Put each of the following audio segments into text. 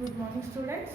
Good morning, students.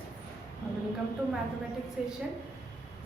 Welcome to mathematics session.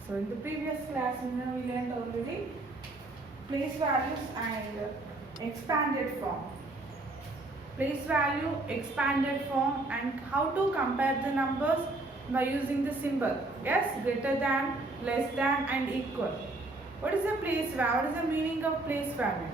So in the previous class, we learned already place values and expanded form. Place value, expanded form, and how to compare the numbers by using the symbol. Yes, greater than, less than, and equal. What is the place value? What is the meaning of place value?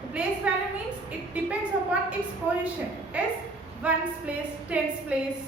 The place value means it depends upon its position. Yes, ones place, tens place,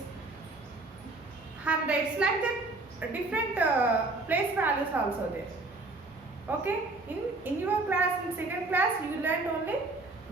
hundreds, like that. Different place values also there. Okay, in your class, in second class, you learned only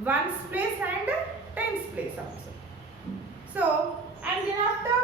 ones place and tens place also. So, and then after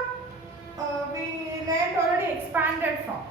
we learned already expanded form.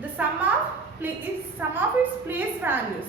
The sum of its place values.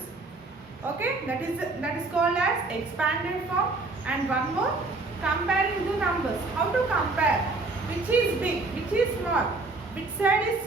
Okay, that is called as expanded form. And one more, comparing the numbers. How to compare? Which is big? Which is small? Which side is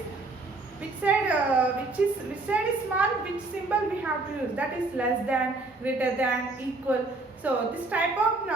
small? Which symbol we have to use? That is less than, greater than, equal. So this type of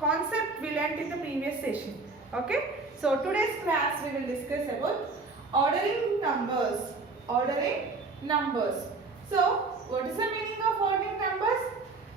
concept we learnt in the previous session. Okay. So today's class we will discuss about ordering numbers. Ordering numbers. So what is the meaning of ordering numbers?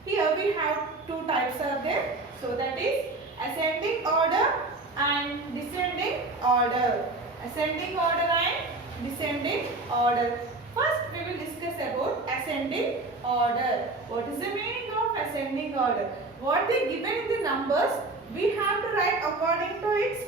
Here we have two types are there. So that is ascending order and descending order. Ascending order and descending order. First we will discuss about ascending order. What is the meaning of ascending order? What they given in the numbers, we have to write according to its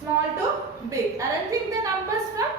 small to big. Arranging the numbers from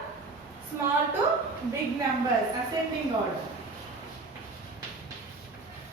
small to big numbers. Ascending order.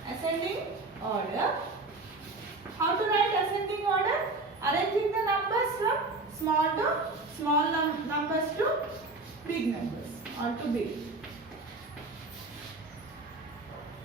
Ascending order. How to write ascending order? Arranging the numbers from small to numbers to big numbers or to big.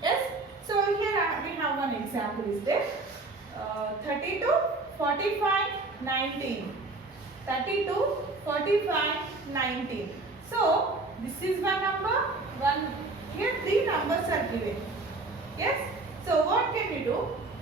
Yes. So here we have one example is there. 32, 45, 19. 32, 45, 19. So this is one number. Here three numbers are given. Yes. So what can we do?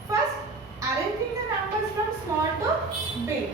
First, arranging the numbers from small to big.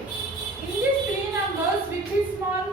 In these three numbers, which is small?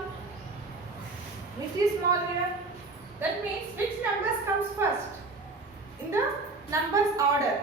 Which is small here? That means which numbers comes first? In the numbers order.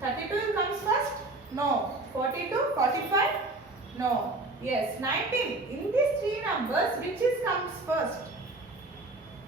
32 comes first? No. 42, 45? No. Yes. 19. In these three numbers, which is comes first?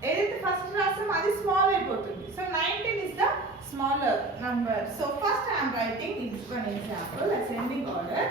Either the first rasam adi small అయిపోతుంది. So 19 is the smaller number. So first I am writing in one example ascending order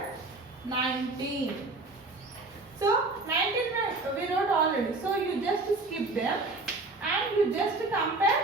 19. So 19 we wrote already. So you just skip them and you just compare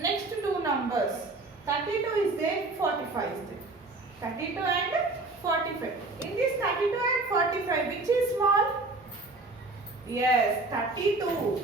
next two numbers. 32 is there, 45 is there. 32 and 45. In this 32 and 45, which is small? Yes, 32.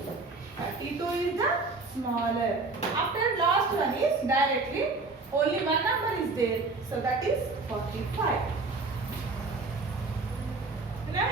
32 is the smaller. After last one is directly only one number is there. So that is 45.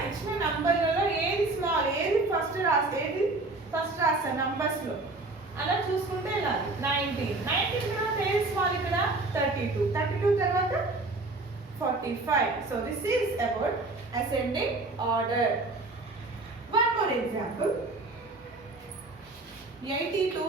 ఇచ్చిన నంబర్లలో ఏది small ఏది first రాసా numbers లో అలా చూసుకుంటే వెళ్ళాలి. 19 తర్వాత ఏది స్మాల్ ఇక్కడ 32 తర్వాత 45. So this is about ascending order. One more example. 82,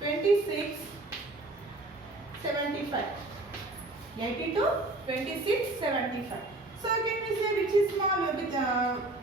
26, 75. 82, 26, 75. So can we say which is small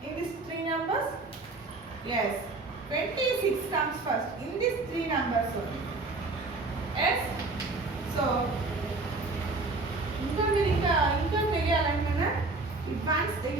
in these three numbers? Yes, 26 comes first in these three numbers only. Yes. So ఇంకా తెలియాలంటే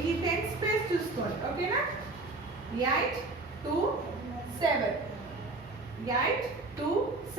ఈ tens place చూసుకోండి. ఓకేనా? 8 to 7. 8 to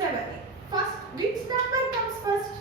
7. First, which number comes first?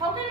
How can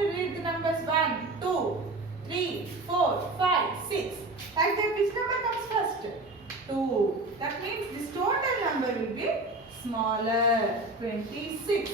we read the numbers 1, 2, 3, 4, 5, 6? Like that, which number comes first? 2. That means this total number will be smaller. 26.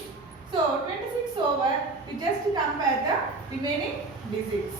So 26 over, we just compare the remaining digits.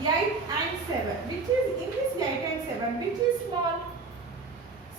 8 and 7. Which is in this 8 and 7, which is small?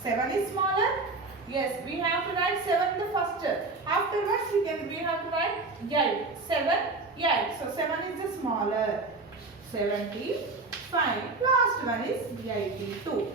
7 is smaller. Yes, we have to write 7 the first. After afterwards we have to write 8. 7, 8. So 7 is the smaller. 75. Last one is 82.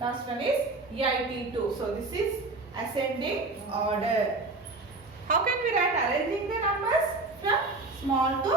Last one is 82. So this is ascending order. How can we write arranging the numbers from small to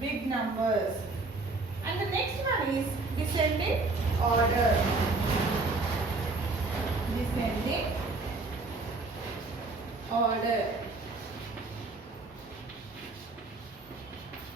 big numbers? And the next one is descending order. Descending order.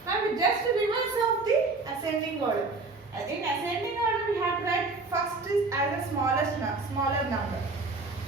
Now we just reverse of the ascending order. In ascending order we have to write first is as a smaller number.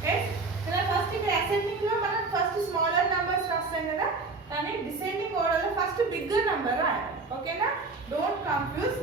Okay? First in ascending lo మనం first smaller numbers రాస్తాం కదా, కానీ descending order లో first bigger number రాయాలి. ఓకేనా? Don't confuse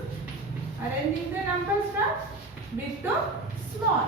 arranging the numbers from big to small.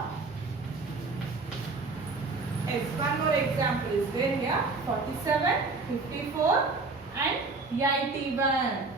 Yes, one more example is there here. 47, 54 and 81.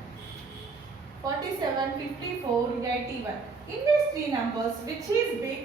47, 54, 81. In these three numbers, which is big?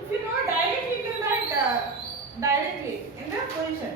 If you know directly, you can write directly in the position.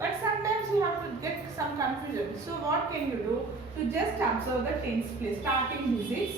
But sometimes you have to get some confusion. So what can you do? To just observe the tens place, starting digits.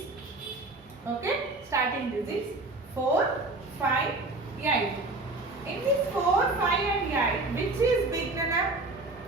Okay, starting digits 4, 5, 8. In this 4, 5 and 8, which is big, Nana?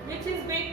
Which is big?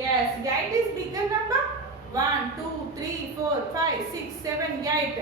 Yes, 8 is bigger number. 1, 2, 3, 4, 5, 6, 7, 8.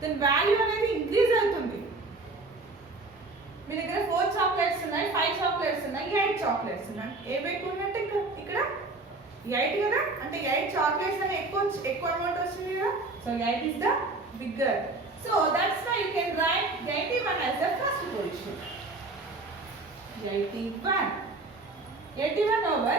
Then value అనేది increase అవుతుంది. మీ దగ్గర 4 chocolates ఉన్నాయి, 5 chocolates ఉన్నాయి, 8 chocolates ఉన్నాయి. ఏ ఎక్కువ ఉన్నట్టు ఇక్కడ 8 కదా, అంటే 8 చాక్లెట్స్ అనే ఎక్కువ అమౌంట్ వచ్చింది కదా. So 8 is the bigger. So that's why you can write 81 as the first position. 81. 81 over.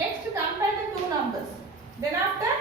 Next compare the two numbers. Then after,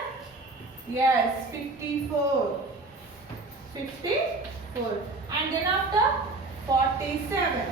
yes, 54. 54. And then after 47.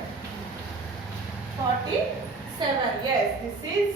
47. Yes, this is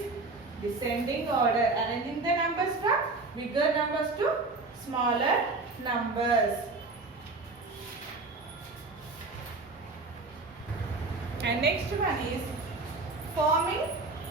descending order. Arranging the numbers from bigger numbers to smaller numbers. And next one is forming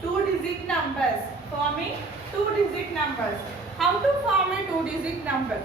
two-digit numbers. Forming two-digit numbers. How to form a two-digit number?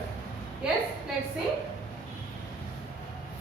Yes, let's see.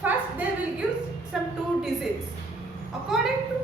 First, they will give some two digits. According to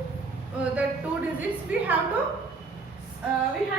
the two digits, we have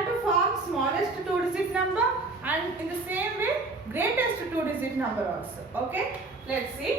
to form smallest two-digit number, and in the same way, greatest two-digit number also. Okay, let's see.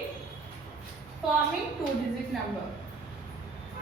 Forming two-digit number.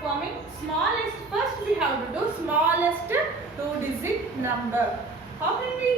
Forming smallest, first we have to do smallest two-digit number. How can we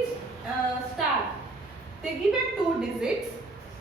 start? They given two digits,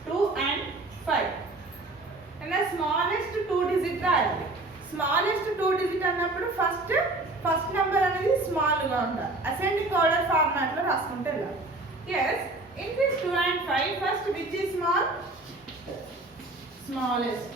2 and 5. And the smallest two-digit రాయాలి. Smallest two-digit అన్నప్పుడు first number అనేది small గా ఉండాలి. Ascending order format లో రాసుకుంటే వెళ్ళాలి. Yes, in this 2 and 5, first which is small? Smallest.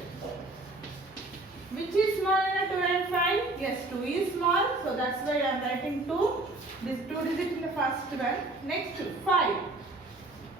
Which is small in 2 and 5? Yes, 2 is small. So that's why I am writing 2. This 2 digit in the first one. Next 5.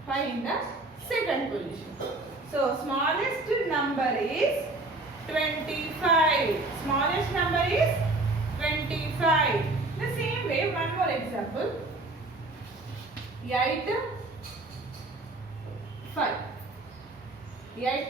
5 in the second position. So smallest number is 25. Smallest number is 25. The same way, one more example. 8, 5. 8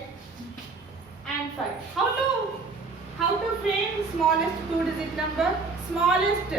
and 5. How to frame smallest two-digit number? Smallest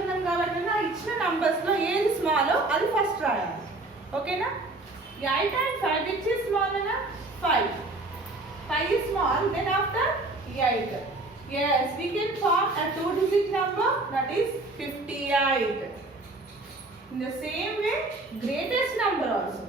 అన్నాం కాబట్టి ఇచ్చిన numbers లో ఏది small అది first రాయాలి. ఓకేనా? 8 and 5 which is small అన్న 5. 5 is small, then after 8. Yes, we can form a two-digit number, that is 58. In the same way, greatest number also.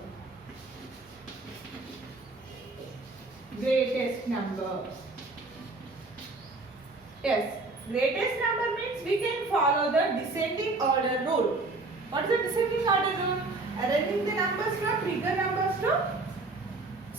Greatest number. Yes, greatest number means we can follow the descending order rule. What is the descending order rule? Arranging the numbers from bigger numbers to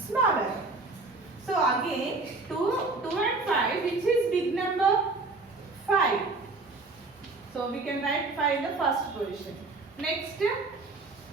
smaller. So again, 2 and 5, which is big number? 5. So we can write 5 in the first position. Next,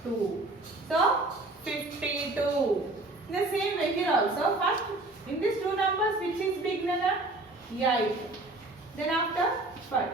2. So 52. In the same way here also, first in these two numbers, which is big number? 8. then after 5.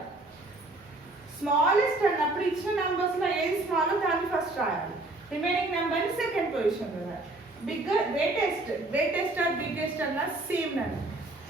Smallest అన్నప్పుడు ఇచ్చిన numbers లో ఏది small దాన్ని first రాయాలి, remaining number ని second position లో రాయాలి. Bigger greatest are biggest అన్న సేమ్ నెంబర్.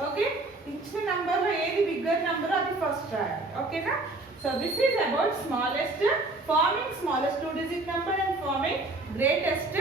ఓకే, ఇచ్చిన నంబర్ లో ఏది బిగ్గర్ నంబర్ అది ఫస్ట్ రాయాలి. ఓకేనా? So this is about smallest, farming smallest 2 digit number and forming greatest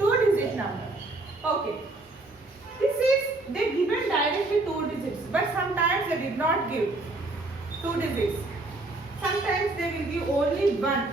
2 digit number. Okay, this is they given directly 2 digits, but sometimes they did not give 2 digits. Sometimes they will give only one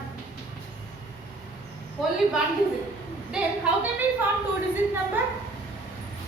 digit. Then how can we form 2 digit number?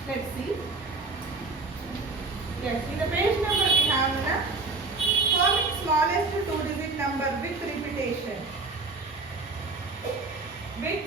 Let's see. Yes, in the page number we have forming smallest 2 digit number with repetition. With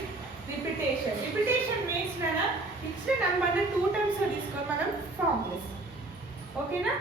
repetition. Repetition means each number 2 times తీసుకొని మనం form చేస్తాం. ఓకేనా?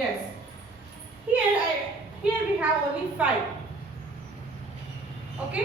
Yes. Here we have only 5. Okay?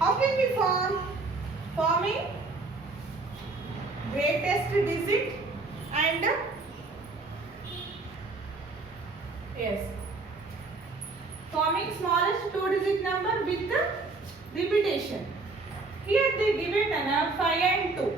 How can we form? Forming greatest digit and yes, forming smallest 2 digit number with the repetition. Here they given 5 and 2.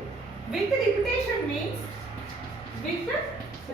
With repetition means with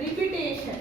repetition.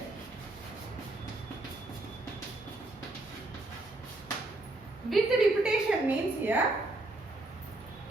With repetition means here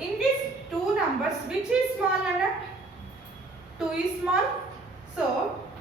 in these 2 numbers which is small and 2 is small. So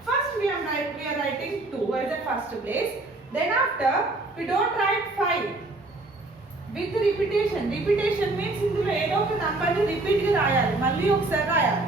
first we are writing 2 as the first place. Then after we don't write 5. With repetition means ఇందులో ఏదో ఒక number ని repeat గా రాయాలి, మళ్ళీ ఒకసారి రాయాలి.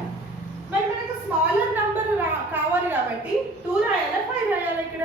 మరి మనకు స్మాలర్ నంబర్ కావాలి కాబట్టి 2 రాయాలా 5 రాయాలా? ఇక్కడ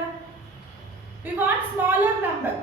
we want smaller number.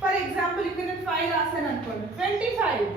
For example ఇక్కడ నేను 5 రాసాను అనుకోండి 25.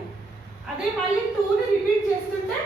అదే మళ్ళీ 2 ని రిపీట్ చేస్తుంటే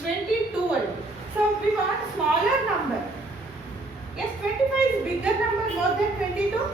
22 అయ్యింది. So we want smaller number. Yes, 25 is bigger number more than 22.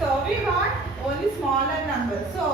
So we want only smaller number. So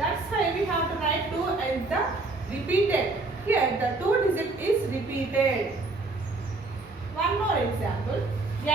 that's why we have to write 2 as the repeated. Here the 2 digit is repeated. One more example.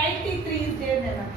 83 is there now.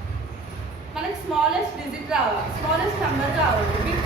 మనకి smallest digit రావాలి, smallest number రావాలి with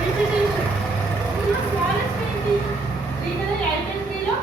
repetition. ఇందులో smallest ఏంటి 3 కదా, 83లో.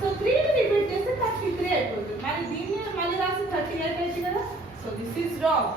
So 3 ని repeat చేస్తే 33 అయిపోతుంది. మరి దీన్ని మళ్ళీ రాసి 38 అయితే కదా. So this is wrong.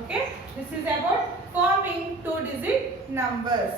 Okay, this is about farming 2 digit numbers.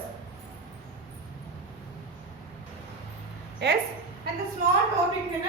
Yes, and the small topic is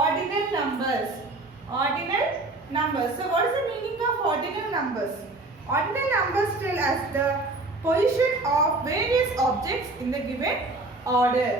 ordinal numbers. Ordinal numbers. So what is the meaning of ordinal numbers? Ordinal numbers tell us the position of various objects in the given order.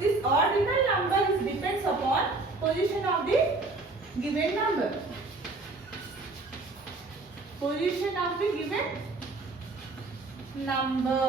This ordinal number depends upon position of the given number. Position of the given number.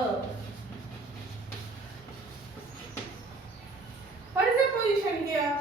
What is the position here?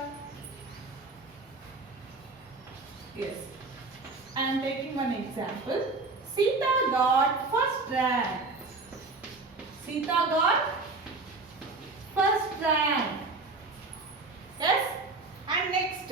Yes, I am taking one example. Sita got first rank. Sita got first rank. Yes, and next.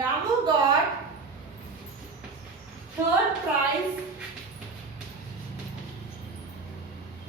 Ramu got third prize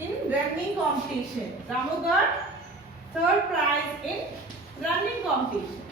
in running competition. Ramu got third prize in running competition.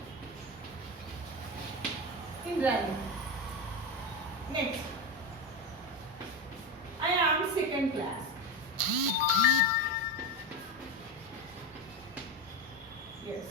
In running. Next, I am second class. Yes,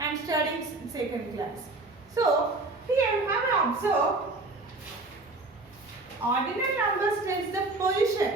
I am studying second class. So here you have to observe ordinal numbers tells the position.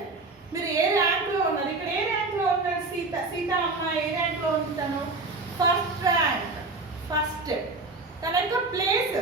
మీరు ఏ rank లో ఉన్నారు, ఇక్కడ ఏ rank లో ఉన్నారు? సీత అమ్మ ఏ rank లో ఉంటాను? First rank. First తన యొక్క ప్లేస్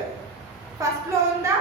ఫస్ట్ లో ఉందా,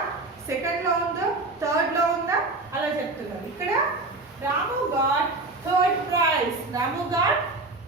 సెకండ్ లో ఉందా, థర్డ్ లో ఉందా అలా చెప్తున్నారు. ఇక్కడ Ramu got third prize. Ramu got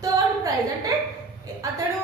third prize అంటే అతడు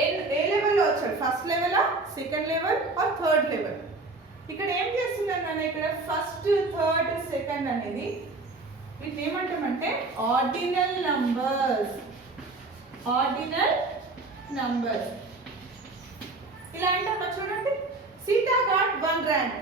ఏ లెవెల్లో వచ్చాడు? ఫస్ట్ లెవెలా, second level or third level? ఇక్కడ ఏం చేస్తున్నాను నేను? ఇక్కడ ఫస్ట్ థర్డ్ సెకండ్ అనేది వీటిని ఏమంటామంటే ఆర్డినల్ నంబర్స్. Ordinal numbers. ఇలా అంటామా చూడండి, Sita got 1 rank.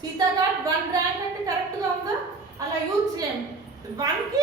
Sita got 1 rank అంటే కరెక్ట్ గా ఉందా? అలా యూజ్ చేయం. 1 కి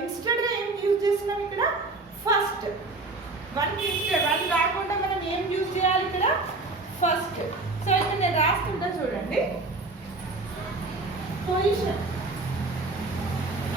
ఇన్స్టెడ్ గా ఏం యూజ్ చేస్తున్నాం ఇక్కడ? ఫస్ట్. 1 కి ఇన్స్టెడ్ 1 కాకుండా మనం ఏం యూజ్ చేయాలి ఇక్కడ? ఫస్ట్. సో ఇక్కడ నేను రాస్తుంటా చూడండి. పొజిషన్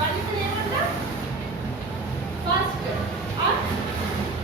1 ఇక్కడ ఏమంటా? ఫస్ట్.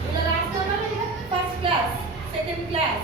ఇలా రాస్తామా లేదా? First class, second class.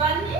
1 ని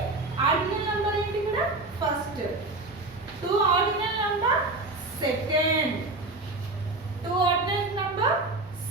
ఆర్డినల్ నంబర్ ఏంటి ఇక్కడ? First. 2 ordinal number second. 2 ordinal number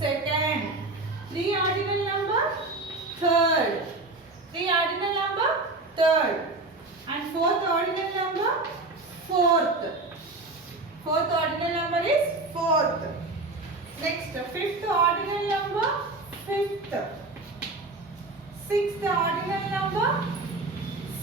second. 3 ordinal number third. 3 ordinal number third. And 4th ordinal number fourth. 4th ordinal number is fourth. Next, 5th ordinal number fifth. 6th ordinal number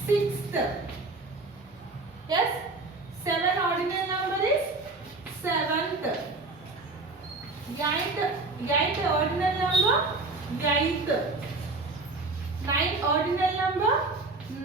sixth. Yes, 7th ordinal number is seventh. 8th ordinal number 8th. 9th ordinal number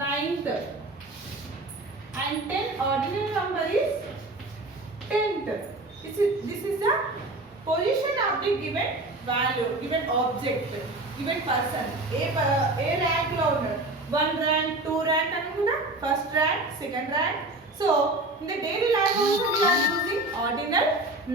9th. And 10th ordinal number is 10th. This is the position of the given value, given object, given person. A rank lo unnadu. 1 rank, 2 rank anukuda, first rank, second rank. So in the daily life also we are using ordinal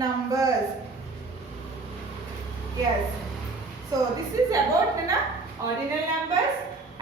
numbers. Yes. So this is about the ordinal numbers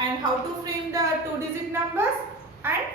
and how to frame the 2-digit numbers and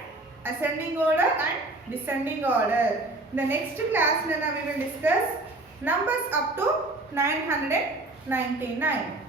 ascending order and descending order. In the next class we will discuss numbers up to 999.